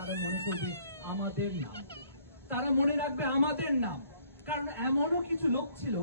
তারা মনে করবে আমাদের নাম, তারা মনে রাখবে আমাদের নাম। কারণ এমনও কিছু লোক ছিল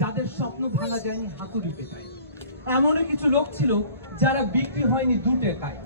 যাদের স্বপ্ন ভাঙা যায়নি হাতুড়ি পেটায়। এমনও কিছু লোক ছিল যারা বিক্রি হয়নি 2 টাকায়,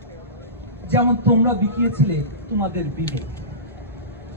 যেমন তোমরা বিকিয়েছিলে তোমাদের বিবেক।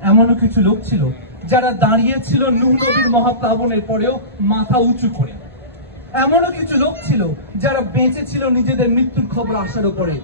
এমনও কিছু লোক ছিল যারা দাঁড়িয়েছিল নূহ নবীর মহাপ্লাবনের পরেও মাথা উঁচু করে। এমনও কিছু লোক ছিল যারা বেঁচে ছিল নিজেদের মৃত্যুর খবর আসার উপরে।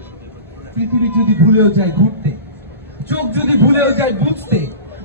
পৃথিবী যদি ভুলেও যায় ঘুরতে, চোখ যদি ভুলেও যায় বুঝতে,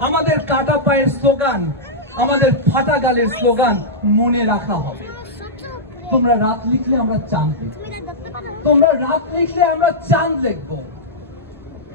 আমাদের কাটা পায়ের স্লোগান, আমাদের ফাটা গালের স্লোগান মনে রাখা হবে। তোমরা রাত লিখলে আমরা চাঁদ লিখব, তোমরা রাত লিখলে আমরা চাঁদ লিখব।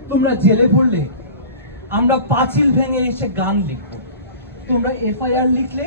তোমরা জেলে পড়লে আমরা পাঁচিল ভেঙে এসে গান লিখব। তোমরা এফআইআর লিখলে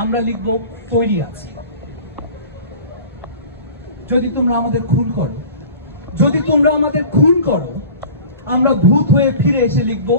আমরা লিখব তৈরি আছি। যদি তোমরা আমাদের খুন করো, যদি তোমরা আমাদের খুন করো, আমরা ভূত হয়ে ফিরে এসে লিখব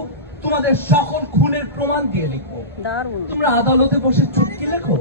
তোমাদের সকল খুনের প্রমাণ দিয়ে লিখব। তোমরা আদালতে বসে চুটকি লেখো,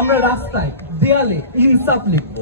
আমরা রাস্তায় দেয়ালে ইনসাফ লিখব।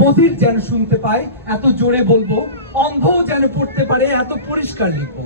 বধির যেন শুনতে পায় এত জোরে বলবো, অন্ধও যেন পড়তে পারে এত পরিষ্কার লিখব।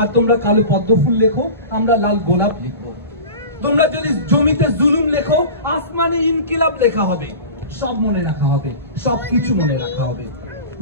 আর তোমরা কালো পদ্ম ফুল লেখো, আমরা লাল গোলাপ লিখব। তোমরা যদি জমিতে জুলুম লেখো, আসমানে ইনকিলাব লেখা হবে। সব মনে রাখা হবে, সবকিছু মনে রাখা হবে,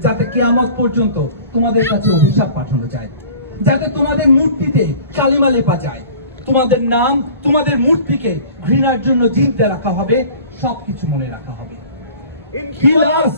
যাতে কিয়ামত পর্যন্ত তোমাদের কাছে অভিশাপ পাঠানো যায়, যাতে তোমাদের মূর্তিতে কালিমা লেপা যায়, তোমাদের নাম, তোমাদের মূর্তিকে ঘৃণার জন্য জিনতে রাখা হবে। সবকিছু মনে রাখা হবে। Kill us,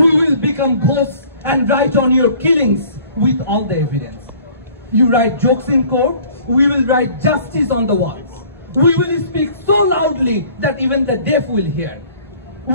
we will become ghosts and write on your killings with all the evidence. You write jokes in court, we will write justice on the walls. We will speak so loudly that even the deaf will hear.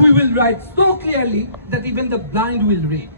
We will write so clearly that even the blind will read.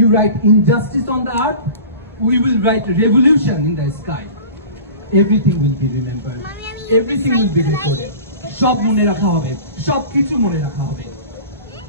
You write injustice on the earth, we will write revolution in the sky. Everything will be remembered, everything will be recorded. সব মনে রাখা হবে, সবকিছু মনে রাখা হবে।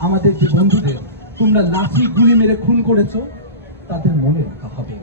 আমাদের যে বন্ধুদের তোমরা লাঠি গুলি মেরে খুন করেছো, তাদের মনে রাখা হবে।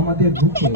আমাদের বুকে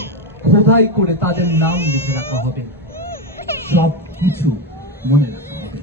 খোদাই করে তাদের নাম লিখে রাখা হবে। সব কিছু মনে রাখা হবে।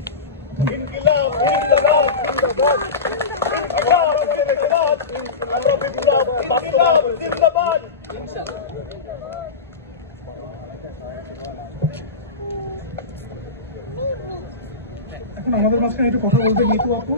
এখন আমাদের মাঝখানে একটু কথা বলতে নিতু আপু।